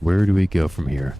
Where do we go from here?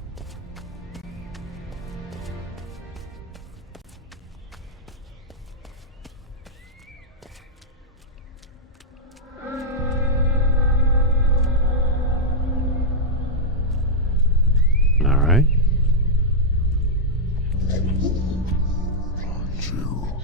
All right. To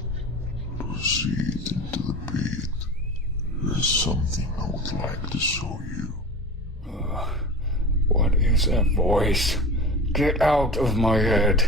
proceed into the pit, there's something I would like to show you. What is that voice? Get out of my head.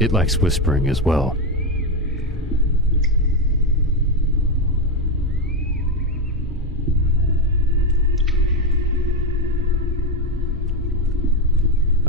It likes whispering as well.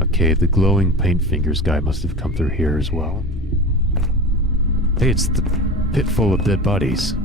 Okay, the glowing paint fingers guy must have come through here as well. Hey, it's the pit full of dead bodies.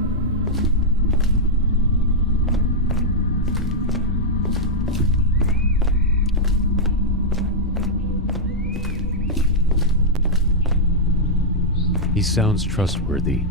He sounds trustworthy.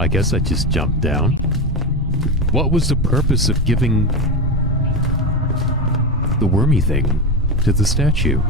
I guess I just jumped down. What was the purpose of giving the wormy thing to the statue?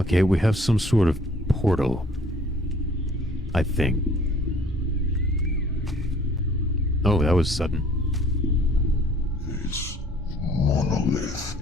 Okay, we have some sort of portal, I think. Oh, that was sudden. This monolith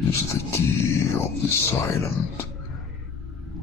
is the key of this island.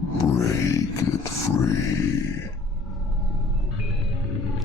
Break it free.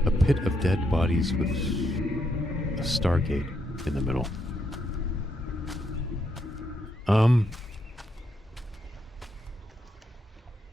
A pit of dead bodies with a stargate in the middle.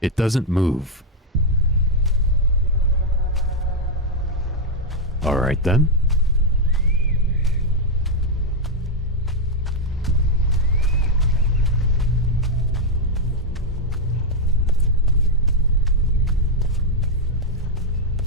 It doesn't move. All right then.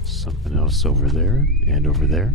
Something else over there and over there.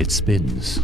It spins.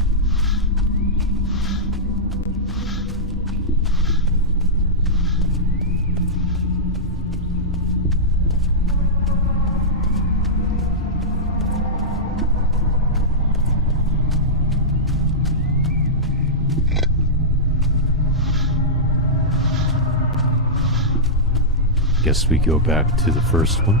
Guess we go back to the first one.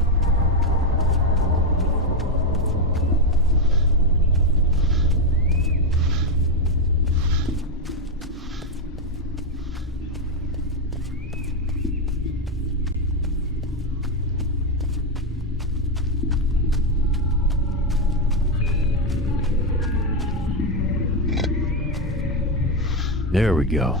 There we go.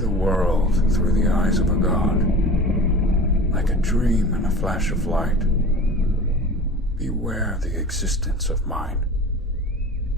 The world through the eyes of a god, like a dream and a flash of light. Beware the existence of mind,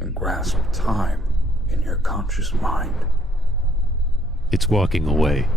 and grasp time in your conscious mind. It's walking away.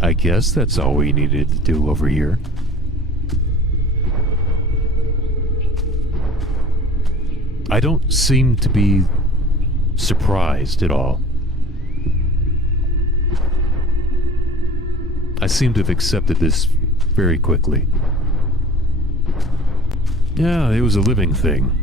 I guess that's all we needed to do over here. I don't seem to be surprised at all. I seem to have accepted this very quickly. Yeah, it was a living thing.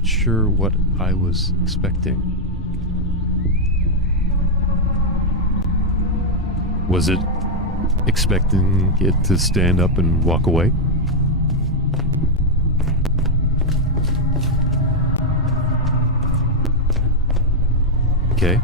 not sure what I was expecting. Was it expecting it to stand up and walk away? Okay.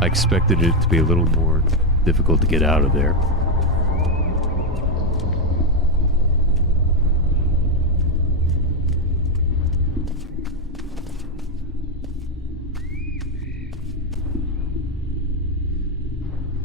I expected it to be a little more difficult to get out of there.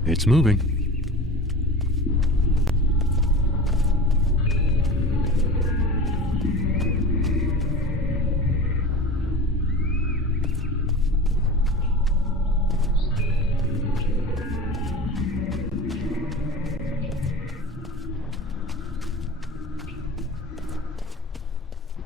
It's moving.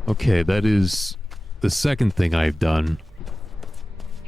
Okay, that is the second thing I've done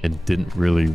and didn't really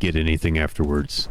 get anything afterwards.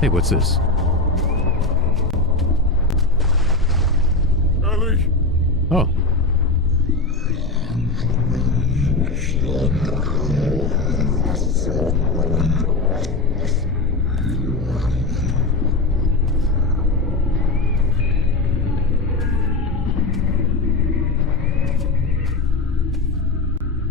Hey, what's this? Ellie! Oh.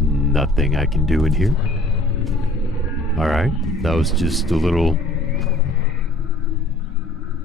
Nothing I can do in here. Alright, that was just a little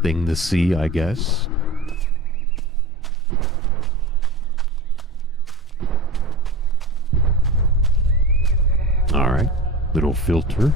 thing to see, I guess. Alright, little filter.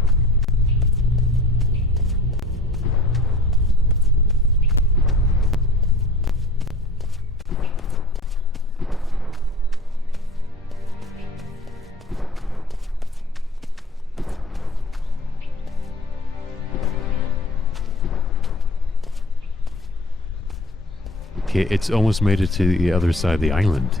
Okay, it's almost made it to the other side of the island.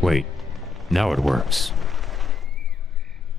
Wait, now it works.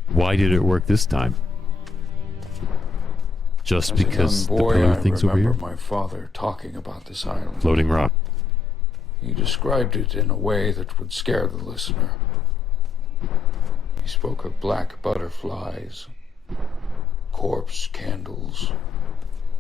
Why did it work this time? Just because the pillar thing's over here? I remember my father talking about this island. Floating rock. He described it in a way that would scare the listener. He spoke of black butterflies, corpse candles,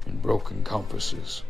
and broken compasses.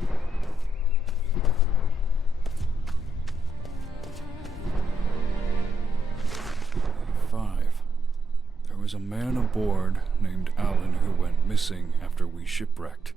There was a man aboard named Alan who went missing after we shipwrecked.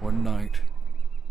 One night,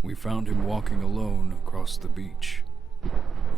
we found him walking alone across the beach.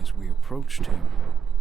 As we approached him,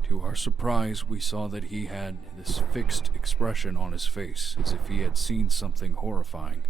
to our surprise, we saw that he had this fixed expression on his face, as if he had seen something horrifying.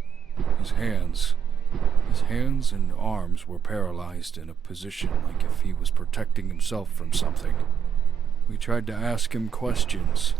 His hands and arms were paralyzed in a position like if he was protecting himself from something. We tried to ask him questions,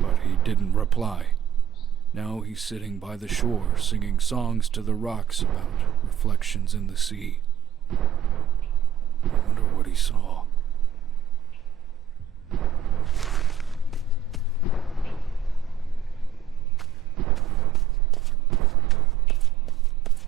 but he didn't reply. Now he's sitting by the shore, singing songs to the rocks about reflections in the sea. I wonder what he saw.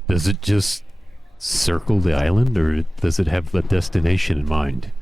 Does it just circle the island, or does it have a destination in mind?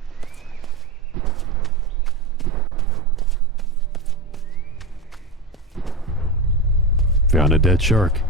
Found a dead shark.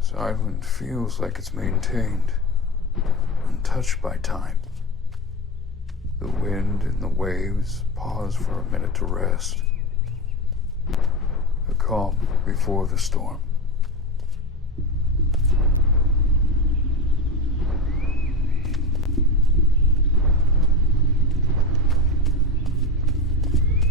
This island feels like it's maintained, untouched by time. The wind and the waves pause for a minute to rest. The calm before the storm.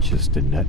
Just a net.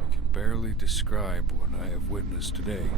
I can barely describe what I have witnessed today.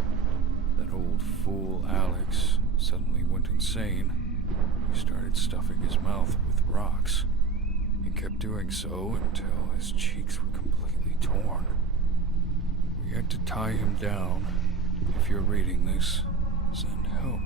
That old fool Alex suddenly went insane. He started stuffing his mouth with rocks. He kept doing so until his cheeks were completely torn. We had to tie him down. If you're reading this, send help.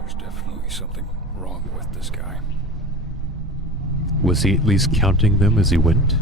There's definitely something wrong with this guy. Was he at least counting them as he went?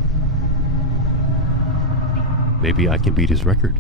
Maybe I can beat his record.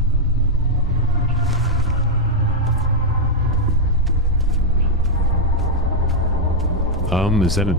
Is that a...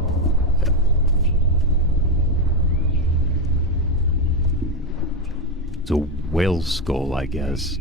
It's a whale skull, I guess.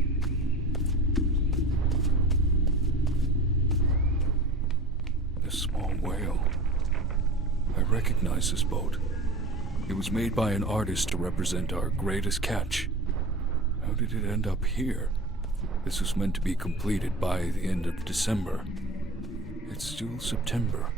This small whale. I recognize this boat. It was made by an artist to represent our greatest catch. How did it end up here? This was meant to be completed by the end of December. It's still September.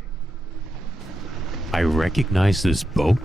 I recognize this boat?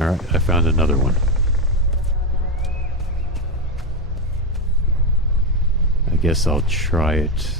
Alright, I found another one. I guess I'll try it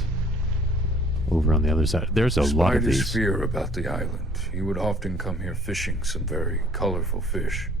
over on the other side. There's a lot of Despite his these. fear about the island, he would often come here fishing some very colorful fish.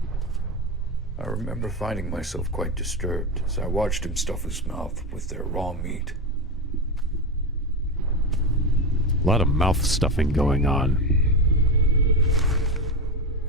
I remember finding myself quite disturbed as I watched him stuff his mouth with their raw meat. A lot of mouth stuffing going on.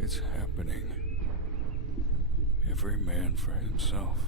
It's happening. Every man for himself.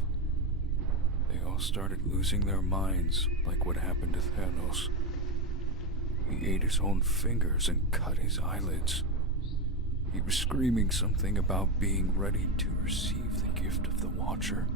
They all started losing their minds, like what happened to Thanos. He ate his own fingers and cut his eyelids. He was screaming something about being ready to receive the gift of the Watcher.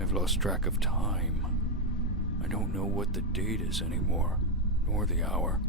I've lost track of time. I don't know what the date is anymore, nor the hour.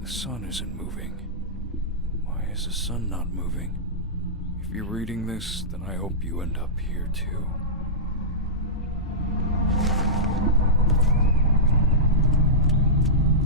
The sun isn't moving. Why is the sun not moving? If you're reading this, then I hope you end up here too.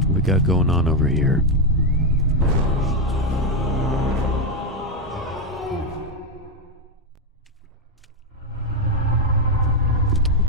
What we got going on over here?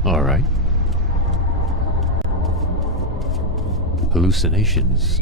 Alright. Hallucinations.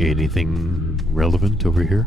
Anything relevant over here?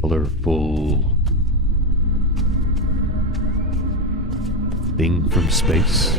Colorful thing from space.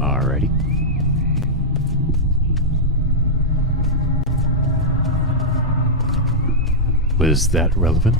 Alrighty. Was that relevant?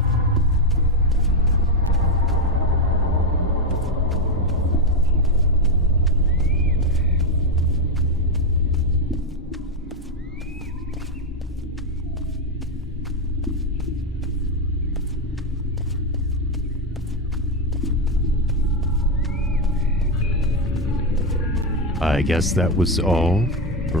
I guess that was all for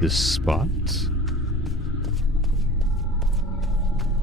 this spot.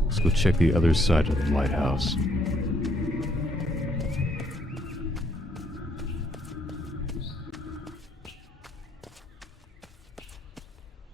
Let's go check the other side of the lighthouse.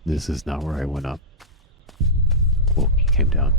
This is not where I went up. Well, came down.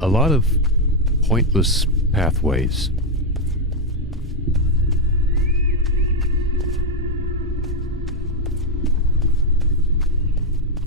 A lot of pointless pathways.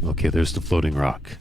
Okay, there's the floating rock.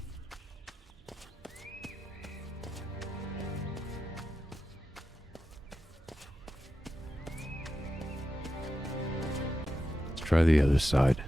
Let's try the other side.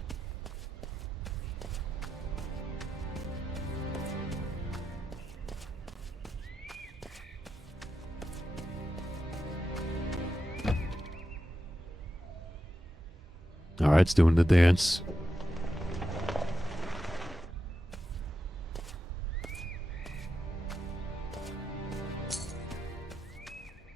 Alright, it's doing the dance.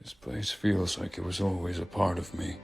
This place feels like it was always a part of me.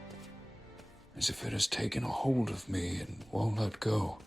As if it has taken a hold of me and won't let go.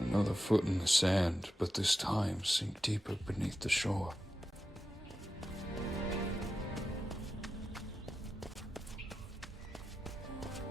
Another foot in the sand, but this time sink deeper beneath the shore.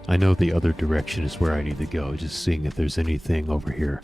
I know the other direction is where I need to go, just seeing if there's anything over here.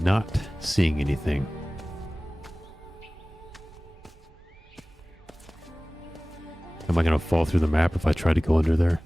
Not seeing anything. Am I going to fall through the map if I try to go under there?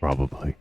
Probably.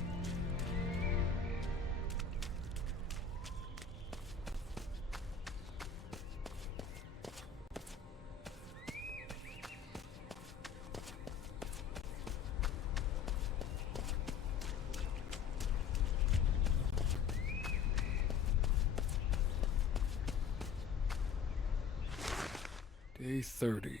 Day 30.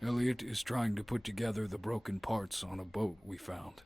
Elliot is trying to put together the broken parts on a boat we found.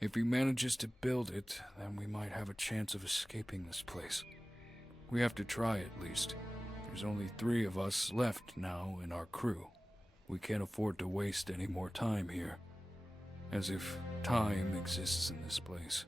If he manages to build it, then we might have a chance of escaping this place. We have to try at least. There's only 3 of us left now in our crew. We can't afford to waste any more time here. As if time exists in this place.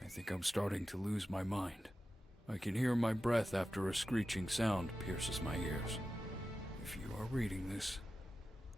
I think I'm starting to lose my mind. I can hear my breath after a screeching sound pierces my ears. If you are reading this,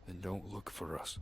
then don't look for us.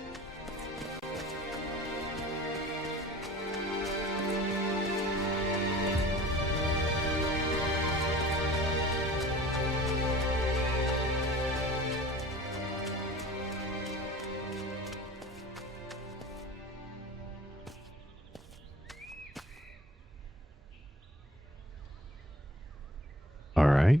Alright.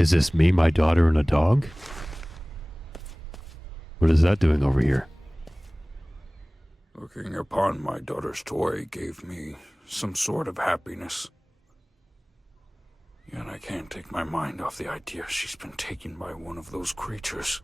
Is this me, my daughter, and a dog? What is that doing over here? Looking upon my daughter's toy gave me some sort of happiness. Yet I can't take my mind off the idea she's been taken by one of those creatures.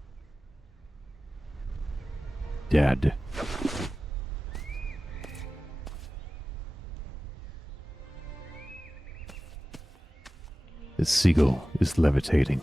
Dad. The seagull is levitating.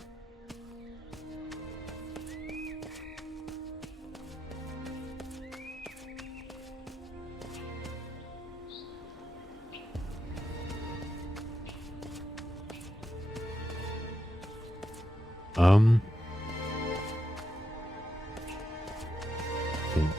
Can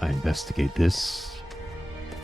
I investigate this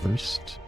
first?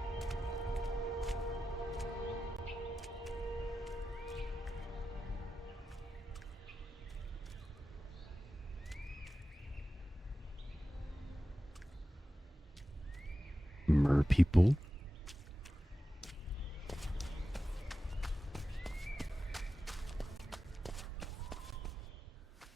mer people.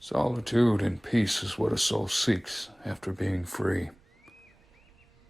Solitude and peace is what a soul seeks after being free.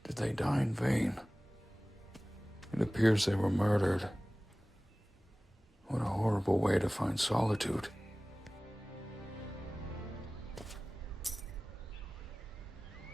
Did they die in vain? It appears they were murdered. What a horrible way to find solitude.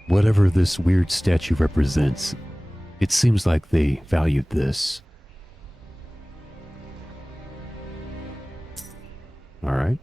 Whatever this weird statue represents, it seems like they valued this. All right.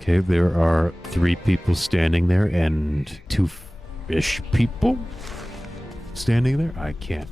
Okay, there are 3 people standing there and 2 fish people standing there? I can't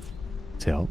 tell.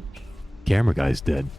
Camera guy's dead.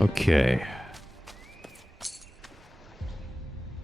Okay.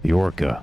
The orca.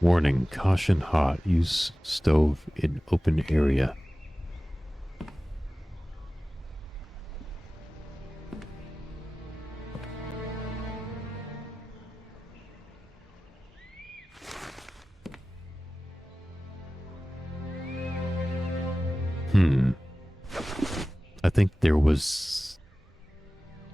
Warning, caution hot. Use stove in open area. I think there was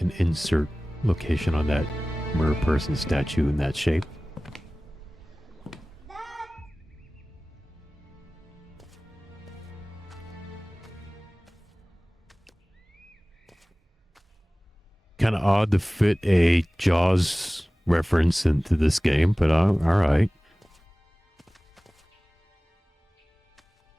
an insert location on that mer person statue in that shape. Kind of odd to fit a Jaws reference into this game, but all right.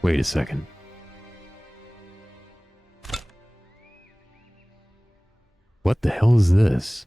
Wait a second. What the hell is this?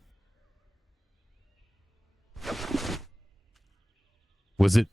Was it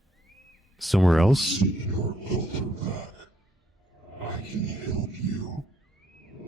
somewhere else? You're welcome back. I can help you,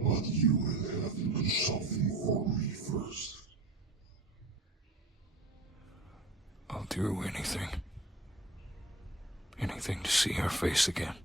but you will have to do something for me first. I'll do anything. Anything to see her face again.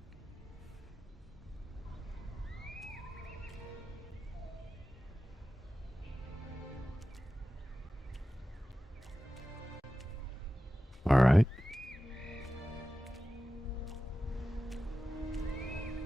All right.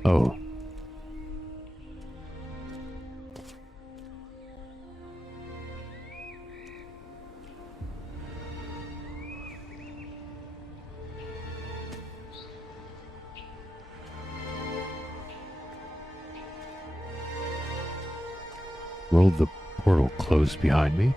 Oh. Will the portal close behind me?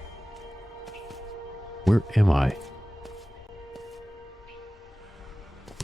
Where am I?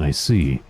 I see.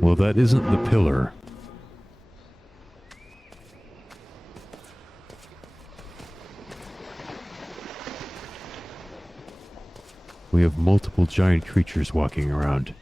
Well, that isn't the pillar. We have multiple giant creatures walking around.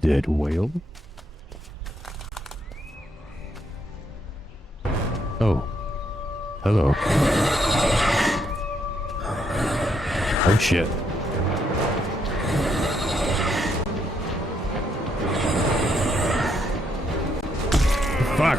Dead whale? Oh. Hello. Oh shit. Fuck.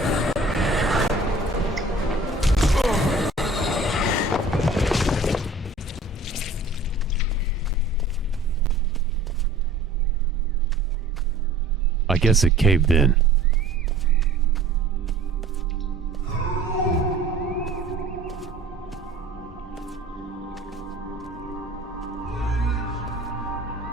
I guess it caved in.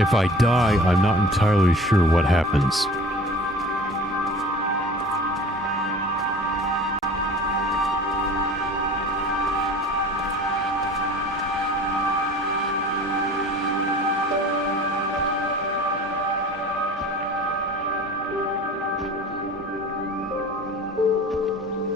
If I die, I'm not entirely sure what happens.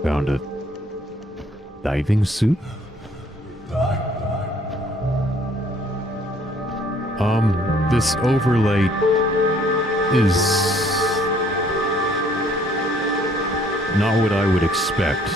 Found a diving suit? This overlay is not what I would expect.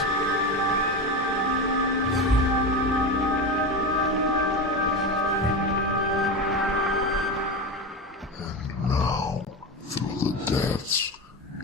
And now, through the depths,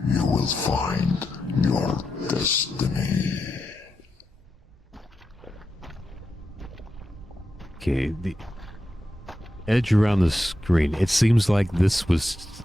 you will find your destiny. Okay, the edge around the screen. It seems like this was...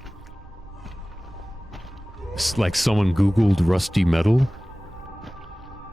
It's like someone Googled rusty metal,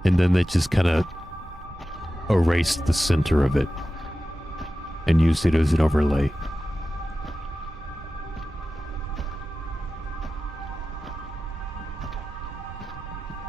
and then they just kind of erased the center of it and used it as an overlay.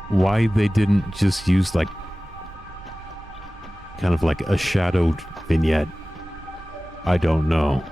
Why they didn't just use like kind of like a shadowed vignette, I don't know.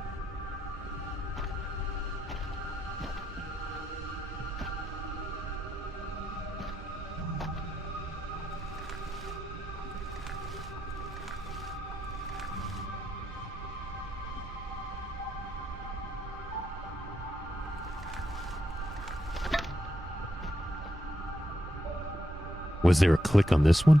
Was there a click on this one?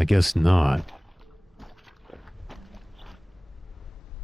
I guess not.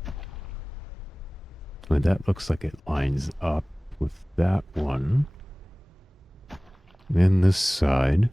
I mean, that looks like it lines up with that one. And this side.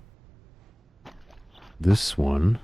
This one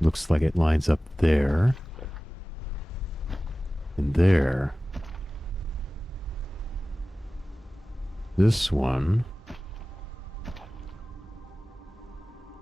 looks like it lines up there. And there. This one.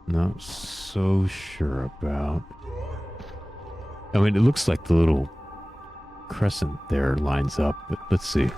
Not so sure about. I mean, it looks like the little crescent there lines up, but let's see.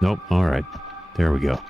Nope, alright. There we go.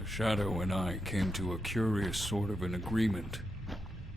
The Shadow and I came to a curious sort of an agreement.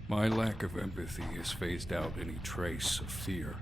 My lack of empathy has phased out any trace of fear.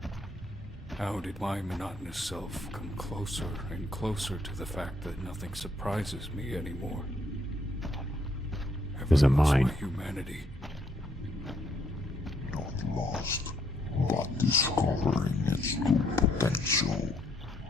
How did my monotonous self come closer and closer to the fact that nothing surprises me anymore? Have There's I a lost mine. my humanity? Not lost, but discovering its true potential.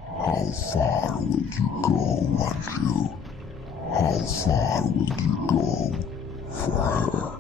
How far will you go, Anju? How far will you go for her?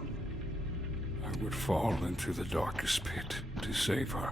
I would fall into the darkest pit to save her.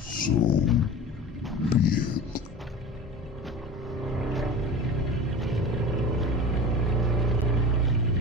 So be it.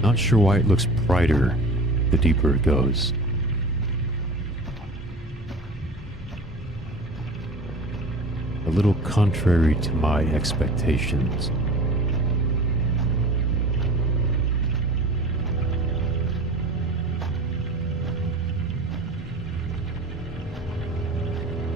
Not sure why it looks brighter the deeper it goes. A little contrary to my expectations.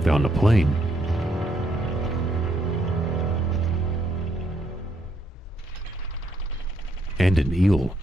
Found a plane. And an eel.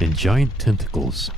And giant tentacles.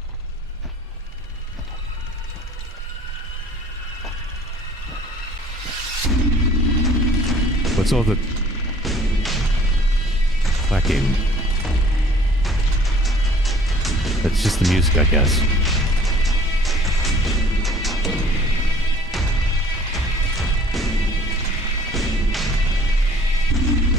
What's all the clacking? That's just the music, I guess.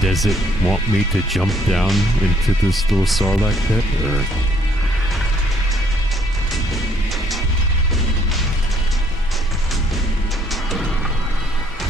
Does it want me to jump down into this little Sarlacc pit, or...?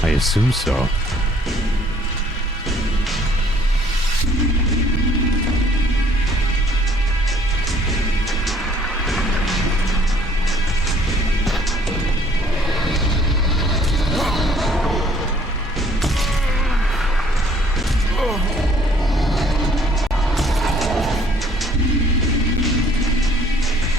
I assume so.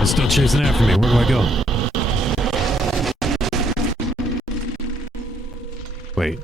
It's still chasing after me. Where do I go? Wait.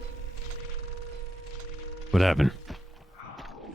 What happened?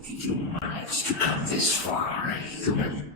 You managed to come this far, human.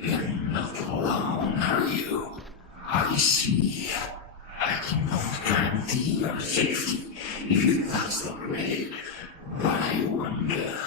You're not alone, are you? I see. I cannot guarantee your safety if you touch the blade, but I wonder.